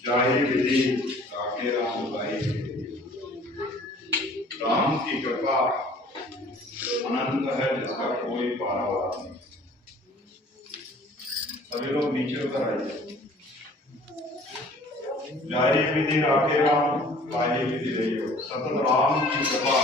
जाहि विधि राखे राम भाई। राम की कृपा अनंत है जिसका कोई पारावार नहीं। सभी लोग नीचे उतर आइए। जाहि विधि राखे राम ताहि विधि रहियो। सतत राम की कृपा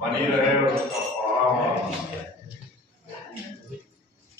बनी रहे और उसका पारावार नहीं।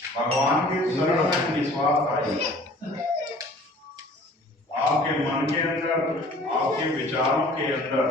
भगवान के शरण में निस्वार्थ आइए। आपके मन के अंदर, आपके विचारों के अंदर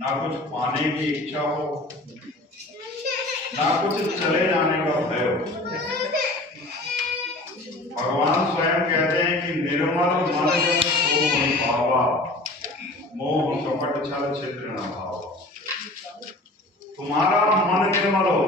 ना कुछ पाने की इच्छा हो, ना कुछ चले जाने का भय हो। भगवान स्वयं कहते हैं कि निर्मल मन जन सो मन भावा, मोह कपट छल छिद्र न भावा। तुम्हारा मन निर्मल हो,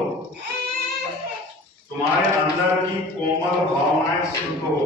तुम्हारे अंदर की कोमल भावनाएं शुद्ध हो,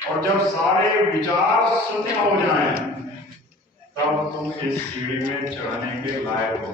और जब सारे विचार शुद्ध हो जाएं, तब तुम इस सीढ़ी में चढ़ने के लायक हो।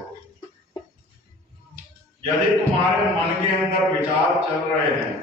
यदि तुम्हारे मन के अंदर विचार चल रहे हैं,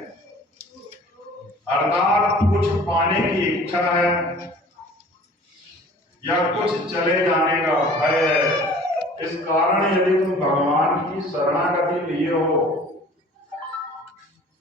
अर्थात कुछ पाने की इच्छा है या कुछ चले जाने का भय है, इस कारण यदि तुम भगवान की शरणागति लिए हो,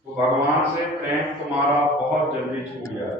तो भगवान से प्रेम तुम्हारा बहुत जल्दी छूट जाए।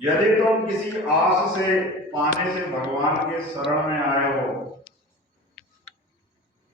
यदि तुम किसी आस से पाने से भगवान के शरण में आए हो,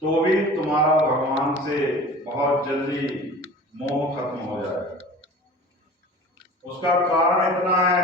तो भी तुम्हारा भगवान से बहुत जल्दी मोह खत्म हो जाएगा। उसका कारण इतना है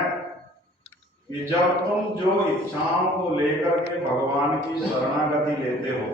कि जब तुम जो इच्छाओं को लेकर के भगवान की शरणागति लेते हो,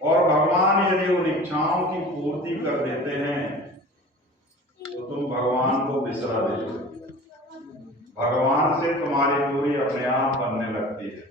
और भगवान यदि उन इच्छाओं की पूर्ति कर देते हैं, तो तुम भगवान को बिसरा देते हो। भगवान से तुम्हारी दूरी अपने आप बनने लगती है।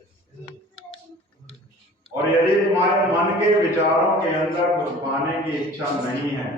और यदि तुम्हारे मन के विचारों के अंदर कुछ पाने की इच्छा नहीं है,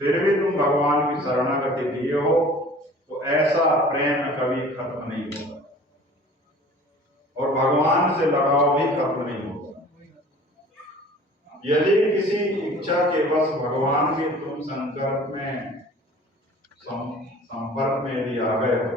फिर भी तुम भगवान की शरणागति लिए हो, तो ऐसा प्रेम कभी खत्म नहीं होगा, और भगवान से लगाव भी खत्म नहीं होगा। यदि किसी इच्छा के बस भगवान के तुम संपर्क में यदि आ गए हो,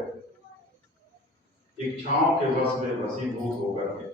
इच्छाओं के बस में वशीभूत होकर के,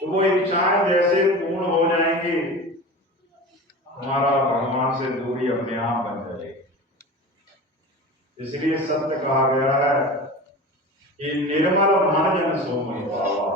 तो वो इच्छाएं जैसे पूर्ण हो जाएंगी, हमारा भगवान से दूरी अपने आप बन जाएगी। इसलिए सत्य कहा गया है कि निर्मल मन जन सो मन भावा,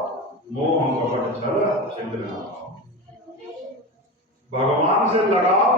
मोह कपट छल छिद्र न भावा। भगवान से लगाव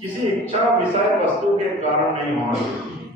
किसी इच्छा विषय वस्तु के कारण नहीं होना चाहिए।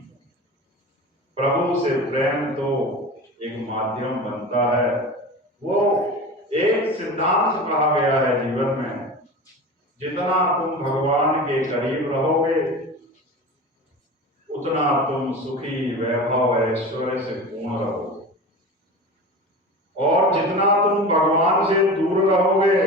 प्रभु से प्रेम तो एक माध्यम बनता है। वो एक सिद्धांत कहा गया है जीवन में, जितना तुम भगवान के करीब रहोगे, उतना तुम सुखी, वैभव, ऐश्वर्य से पूर्ण रहोगे, और जितना तुम भगवान से दूर रहोगे,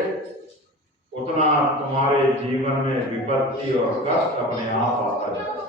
उतना तुम्हारे जीवन में विपत्ति और कष्ट अपने आप आता जाएगा।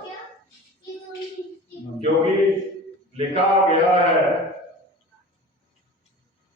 क्योंकि लिखा गया है,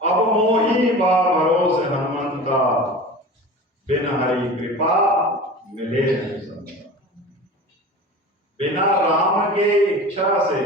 अब मोही बा भरोसे हनुमंता, बिन हरि कृपा मिले नहीं संता। बिना राम के इच्छा से,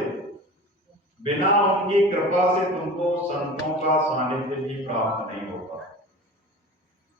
बिना उनकी कृपा से तुमको संतों का सानिध्य भी प्राप्त नहीं होता।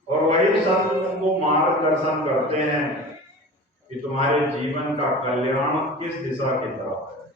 और वही संत तुमको मार्गदर्शन करते हैं कि तुम्हारे जीवन का कल्याण किस दिशा की तरफ है।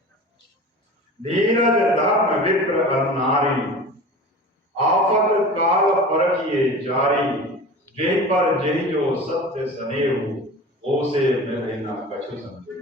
धीरज धर्म विप्र अर नारी, आफत काल परखिए जारी। जेहि पर जेहि जो सत्य सनेहु, ओसे मिले न कछु संदेह।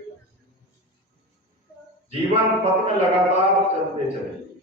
जीवन पथ में लगातार चलते चलिए,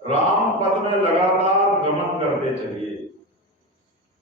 राम पथ में लगातार गमन करते चलिए।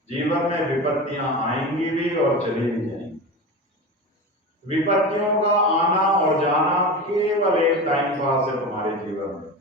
जीवन में विपत्तियां आएंगी भी और चली भी जाएंगी। विपत्तियों का आना और जाना केवल एक टाइम पास है तुम्हारे जीवन में।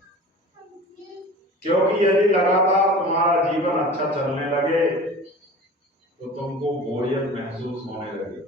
क्योंकि यदि लगातार तुम्हारा जीवन अच्छा चलने लगे, तो तुमको बोरियत महसूस होने लगे।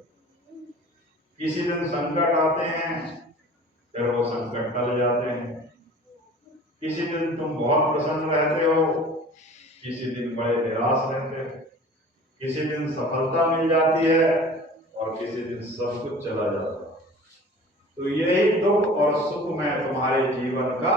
किसी दिन संकट आते हैं, फिर वो संकट टल जाते हैं। किसी दिन तुम बहुत प्रसन्न रहते हो, किसी दिन बड़े निराश रहते हो, किसी दिन सफलता मिल जाती है और किसी दिन सब कुछ चला जाता है। तो यही दुख और सुख में तुम्हारे जीवन का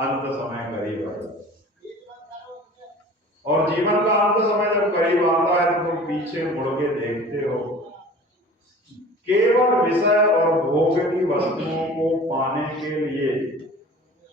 अंत समय करीब आता है। और जीवन का अंत समय जब करीब आता है तो तुम पीछे मुड़ के देखते हो, केवल विषय और भोग की वस्तुओं को पाने के लिए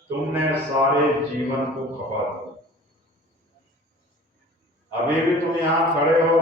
तुमने सारे जीवन को खपा दिया। अभी भी तुम यहाँ खड़े हो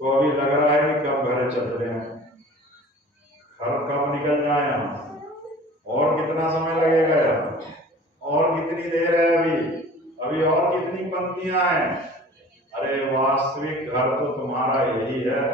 तो अभी लग रहा है कि कब घर चल रहे हैं, घर कब निकल जाए यहाँ, और कितना समय लगेगा यार, और कितनी देर है, अभी और कितनी पंक्तियां हैं। अरे वास्तविक घर तो तुम्हारा यही है,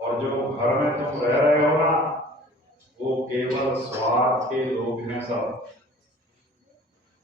और जो घर में तुम रह रहे हो ना, वो केवल स्वार्थ के लोग हैं सब।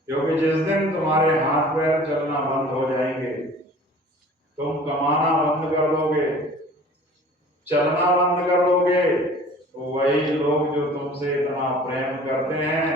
क्योंकि जिस दिन तुम्हारे हाथ पैर चलना बंद हो जाएंगे, तुम कमाना बंद कर दोगे, चलना बंद कर दोगे, तो वही लोग जो तुमसे इतना प्रेम करते हैं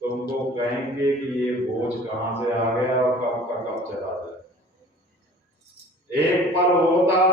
तुमको कहेंगे कि ये बोझ कहां से आ गया और कब का कब चला जाए। एक पल वो था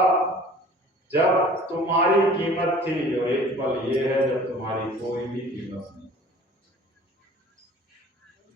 जब तुम्हारी कीमत थी, और एक पल ये है जब तुम्हारी कोई भी कीमत नहीं।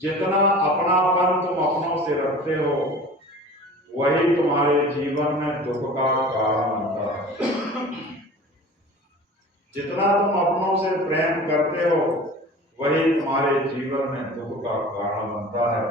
जितना अपनापन तुम अपनों से रखते हो वही तुम्हारे जीवन में दुख का कारण बनता है। जितना तुम अपनों से प्रेम करते हो वही तुम्हारे जीवन में दुख का कारण बनता है।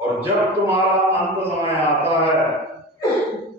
और जब तुम्हारा अंत समय आता है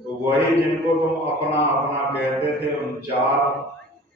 तो वही जिनको तुम अपना अपना कहते थे, उन चार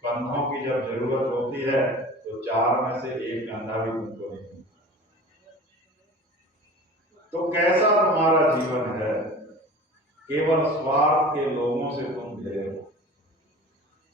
कंधों की जब जरूरत होती है तो चार में से एक कंधा भी तुमको नहीं। तो कैसा तुम्हारा जीवन है, केवल स्वार्थ के लोगों से तुम घिरे हो,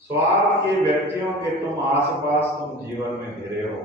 स्वार्थ के व्यक्तियों के तुम आसपास तुम जीवन में घिरे हो।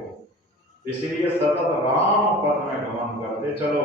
इसलिए सतत राम पथ में गमन करते चलो,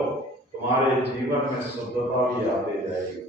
तुम्हारे जीवन में शुद्धता भी आते जाएगी।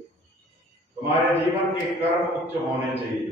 तुम्हारे जीवन के कर्म उच्च होने चाहिए।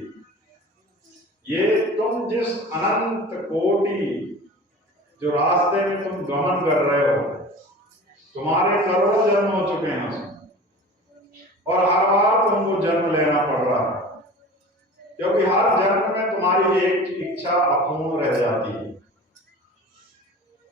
ये तुम जिस अनंत कोटि जो रास्ते में तुम गमन कर रहे हो, तुम्हारे करोड़ों जन्म हो चुके हैं उसमें, और हर बार तुमको जन्म लेना पड़ रहा है, क्योंकि हर जन्म में तुम्हारी एक इच्छा अपूर्ण रह जाती है।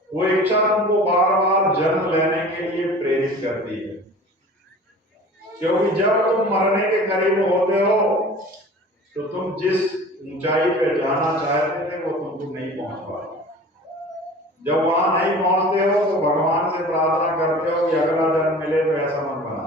वो इच्छा तुमको बार बार जन्म लेने के लिए प्रेरित करती है, क्योंकि जब तुम मरने के करीब होते हो तो तुम जिस ऊंचाई पे जाना चाहते थे वो तुमको नहीं पहुंच पाते। जब वहां नहीं पहुंचते हो तो भगवान से प्रार्थना करते हो कि अगला जन्म मिले तो ऐसा मत बना,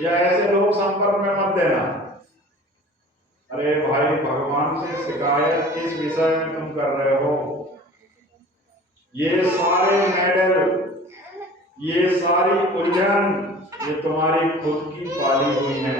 या ऐसे लोग संपर्क में मत देना। अरे भाई, भगवान से शिकायत किस विषय में तुम कर रहे हो? ये सारे मेडल, ये सारी उलझन, ये तुम्हारी खुद की पाली हुई है।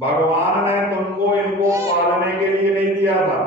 भगवान ने तुमको इनको पालने के लिए नहीं दिया था,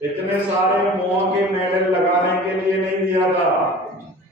इतने सारे मोह के मेडल लगाने के लिए नहीं दिया था।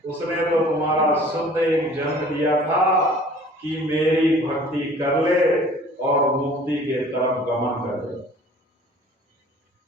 उसने तो तुम्हारा शुद्ध एक जन्म दिया था कि मेरी भक्ति कर ले और मुक्ति के तरफ गमन कर ले।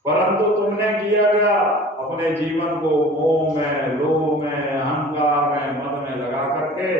परंतु तुमने किया क्या? अपने जीवन को मोह में, लोभ में, अहंकार में, मद में लगा करके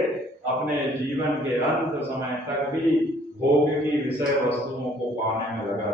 अपने जीवन के अंत समय तक भी भोग की विषय वस्तुओं को पाने में लगा।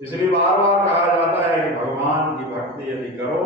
इसलिए बार बार कहा जाता है कि भगवान की भक्ति यदि करो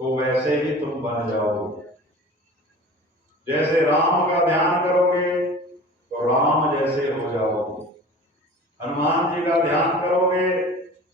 तो वैसे ही तुम बन जाओगे। जैसे राम का ध्यान करोगे तो राम जैसे हो जाओगे, हनुमान जी का ध्यान करोगे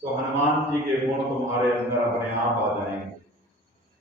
तो हनुमान जी के गुण तुम्हारे अंदर अपने आप आ जाएंगे।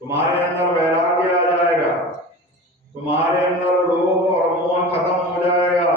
तुम्हारे अंदर वैराग्य आ जाएगा, तुम्हारे अंदर लोभ और मोह खत्म हो जाएगा,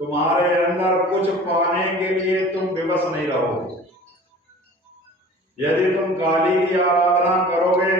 तुम्हारे अंदर कुछ पाने के लिए तुम विवश नहीं रहोगे। यदि तुम काली की आराधना करोगे,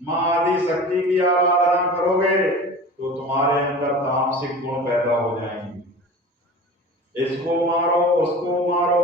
मां आदि शक्ति की आराधना करोगे तो तुम्हारे अंदर तामसिक गुण पैदा हो जाएंगे। इसको मारो, उसको मारो,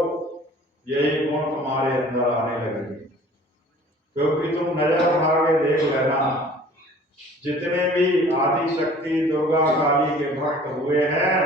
यही गुण तुम्हारे अंदर आने लगेंगे। क्योंकि तुम नजर उठा के देख लेना, जितने भी आदि शक्ति दुर्गा काली के भक्त हुए हैं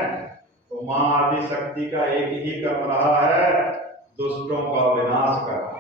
तो मां आदि शक्ति का एक ही कर्म रहा है, दुष्टों का विनाश करना।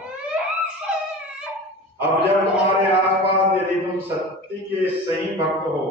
अब जब तुम्हारे आसपास यदि तुम सत्य के सही भक्त हो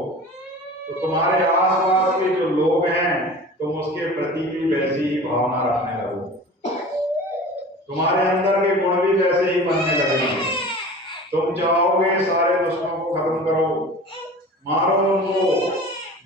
तो तुम्हारे आसपास के जो लोग हैं तुम उसके प्रति भी वैसी ही भावना रखने लगो, तुम्हारे अंदर के गुण भी वैसे ही बनने लगेंगे। तुम चाहोगे सारे दुश्मनों को खत्म करो, मारो उनको,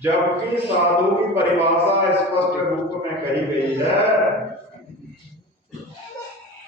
जबकि साधु की परिभाषा स्पष्ट रूप में कही गई है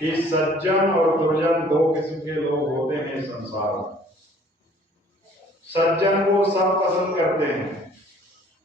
कि सज्जन और दुर्जन दो किस्म के लोग होते हैं संसार में। सज्जन को सब पसंद करते हैं,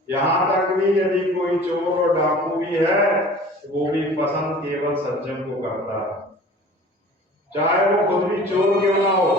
यहां तक भी यदि कोई चोर और डाकू भी है वो भी पसंद केवल सज्जन को करता है, चाहे वो खुद भी चोर क्यों ना हो,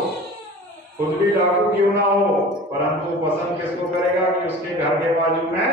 खुद भी डाकू क्यों ना हो, परंतु पसंद किसको करेगा कि उसके घर के बाजू में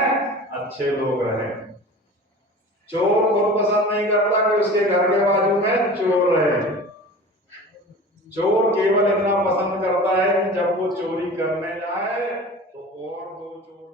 अच्छे लोग रहें। चोर खुद पसंद नहीं करता कि उसके घर के बाजू में चोर रहे। चोर केवल इतना पसंद करता है कि जब वो चोरी करने जाए तो और दो चोर